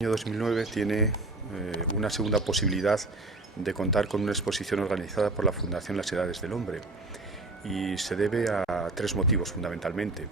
El año 2009 tiene una segunda posibilidad de contar con una exposición organizada por la Fundación Las Edades del Hombre, y se debe a tres motivos fundamentalmente.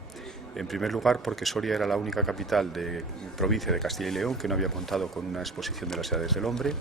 En primer lugar, porque Soria era la única capital de provincia de Castilla y León que no había contado con una exposición de las Edades del Hombre.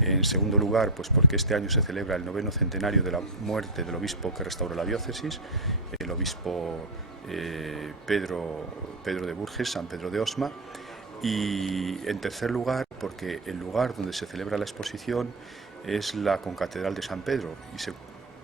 En segundo lugar, pues porque este año se celebra el 9º centenario de la muerte del obispo que restauró la diócesis, el obispo Pedro de Burges, San Pedro de Osma. Y en tercer lugar, porque el lugar donde se celebra la exposición es la concatedral de San Pedro, y se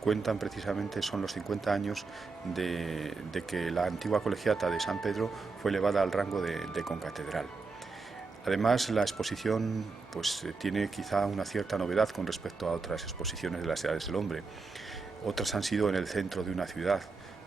cuentan precisamente, son los 50 años de que la antigua colegiata de San Pedro fue elevada al rango de concatedral. Además, la exposición pues, tiene quizá una cierta novedad con respecto a otras exposiciones de las Edades del Hombre. Otras han sido en el centro de una ciudad.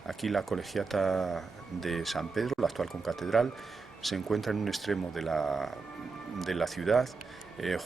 Aquí la colegiata de San Pedro, la actual concatedral, se encuentra en un extremo de la ciudad,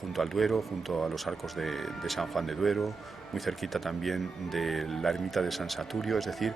junto al Duero, junto a los arcos de San Juan de Duero, muy cerquita también de la ermita de San Saturio, es decir,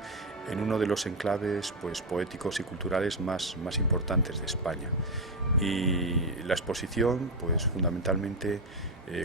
en uno de los enclaves pues, poéticos y culturales más importantes de España. Y la exposición, pues fundamentalmente,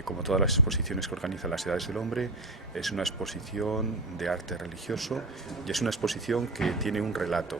como todas las exposiciones que organizan las Edades del Hombre, es una exposición de arte religioso y es una exposición que tiene un relato.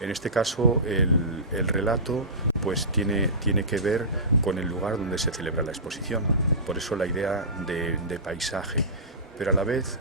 En este caso, el relato pues, tiene que ver con el lugar donde se celebra la exposición. Por eso la idea de paisaje, pero a la vez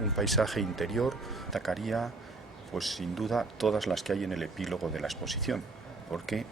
un paisaje interior destacaría, pues, sin duda, todas las que hay en el epílogo de la exposición, porque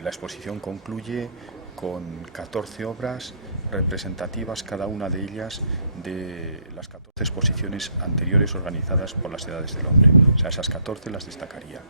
la exposición concluye con 14 obras representativas, cada una de ellas de las 14 exposiciones anteriores organizadas por las Edades del Hombre. O sea, esas 14 las destacaría.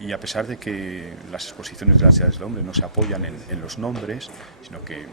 Y a pesar de que las exposiciones de las Edades del Hombre no se apoyan en los nombres, sino que,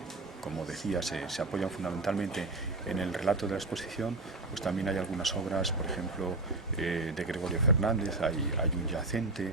como decía, se apoyan fundamentalmente en el relato de la exposición, pues también hay algunas obras, por ejemplo, de Gregorio Fernández, hay un yacente,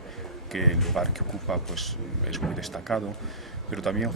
que el lugar que ocupa pues, es muy destacado, pero también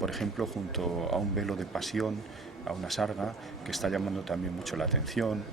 por ejemplo, junto a un velo de pasión, a una sarga, que está llamando también mucho la atención,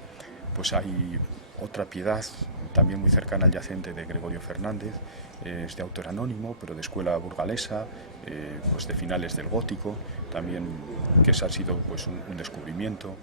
pues hay otra piedad, también muy cercana al yacente de Gregorio Fernández, es de autor anónimo, pero de escuela burgalesa, pues de finales del gótico, también que ese ha sido pues, un descubrimiento.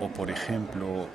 O, por ejemplo,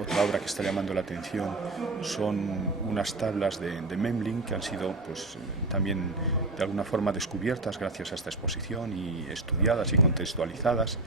otra obra que está llamando la atención son unas tablas de Memling que han sido pues, también de alguna forma descubiertas gracias a esta exposición y estudiadas y contextualizadas.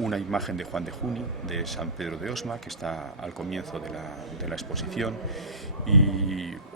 Una imagen de Juan de Juni, de San Pedro de Osma, que está al comienzo de la exposición,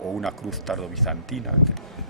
o una cruz tardobizantina.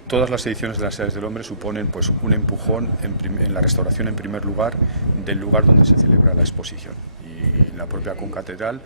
Todas las ediciones de las Edades del Hombre suponen pues, un empujón en la restauración, en primer lugar, del lugar donde se celebra la exposición. Y en la propia concatedral,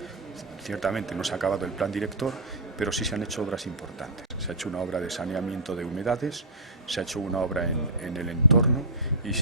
ciertamente no se ha acabado el plan director, pero sí se han hecho obras importantes. Se ha hecho una obra de saneamiento de humedades, se ha hecho una obra en el entorno y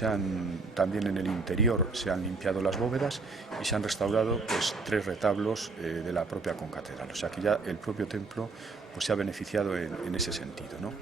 también en el interior se han limpiado las bóvedas y se han restaurado pues, 3 retablos de la propia concatedral. O sea que ya el propio templo pues, se ha beneficiado en ese sentido, ¿no?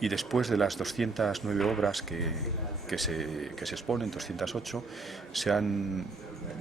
Y después de las 209 obras que se exponen, 208, se han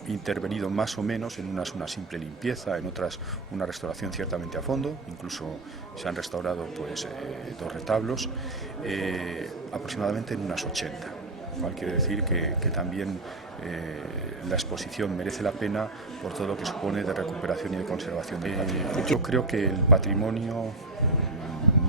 intervenido más o menos, en unas una simple limpieza, en otras una restauración ciertamente a fondo, incluso se han restaurado pues, 2 retablos, aproximadamente en unas 80, lo cual quiere decir que también la exposición merece la pena por todo lo que supone de recuperación y de conservación del patrimonio. Yo creo que el patrimonio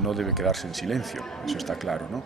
no debe quedarse en silencio, eso está claro, ¿no?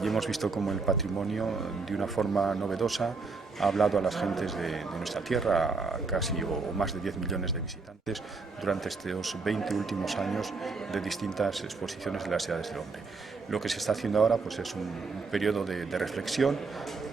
Y hemos visto cómo el patrimonio, de una forma novedosa, ha hablado a las gentes de nuestra tierra, a casi o más de 10 millones de visitantes, durante estos 20 últimos años de distintas exposiciones de las Edades del Hombre. Lo que se está haciendo ahora pues, es un periodo de reflexión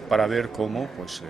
para ver cómo, pues,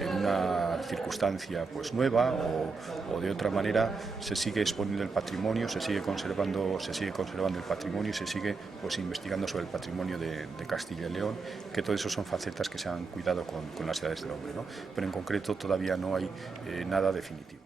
en una circunstancia pues, nueva o de otra manera, se sigue exponiendo el patrimonio, se sigue conservando el patrimonio y se sigue pues, investigando sobre el patrimonio de Castilla y León, que todo eso son facetas que se han cuidado con las Edades del Hombre, ¿no? Pero en concreto todavía no hay nada definitivo.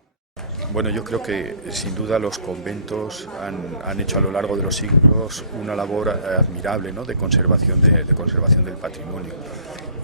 Bueno, yo creo que sin duda los conventos han hecho a lo largo de los siglos una labor admirable, ¿no? de conservación del patrimonio.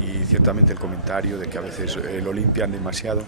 y ciertamente el comentario de que a veces lo limpian demasiado,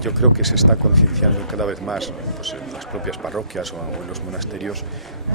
yo creo que se está concienciando cada vez más, pues, en las propias parroquias o en los monasterios,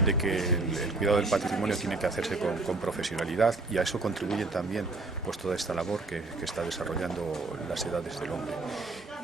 de que el cuidado del patrimonio tiene que hacerse con profesionalidad, y a eso contribuye también pues toda esta labor que está desarrollando las Edades del Hombre.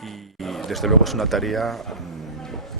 Y desde luego es una tarea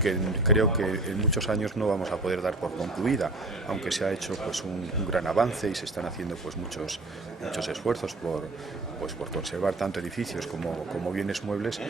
que creo que en muchos años no vamos a poder dar por concluida, aunque se ha hecho pues un gran avance y se están haciendo pues muchos esfuerzos por conservar tanto edificios como bienes muebles.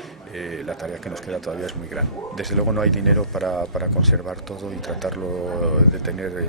La tarea que nos queda todavía es muy grande. Desde luego no hay dinero para conservar todo y tratarlo de tener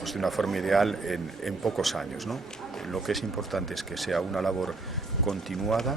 pues de una forma ideal en pocos años, ¿no? Lo que es importante es que sea una labor continuada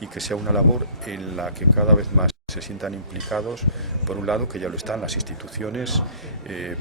y que sea una labor en la que cada vez más se sientan implicados, por un lado, que ya lo están las instituciones,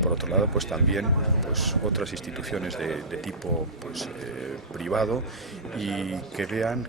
por otro lado, pues también pues otras instituciones de tipo privado, y que vean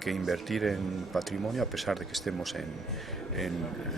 que invertir en patrimonio, a pesar de que estemos en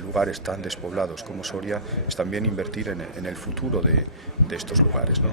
lugares tan despoblados como Soria, es también invertir en el futuro de estos lugares, ¿no?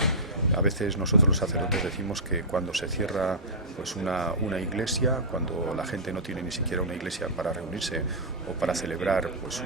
A veces nosotros los sacerdotes decimos que cuando se cierra pues una iglesia, cuando la gente no tiene ni siquiera una iglesia para reunirse o para celebrar pues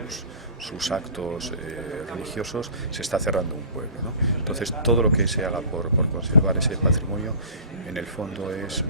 sus actos religiosos, se está cerrando un pueblo, ¿no? Entonces todo lo que se haga por conservar ese patrimonio, en el fondo es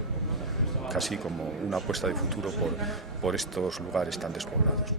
casi como una apuesta de futuro por estos lugares tan despoblados.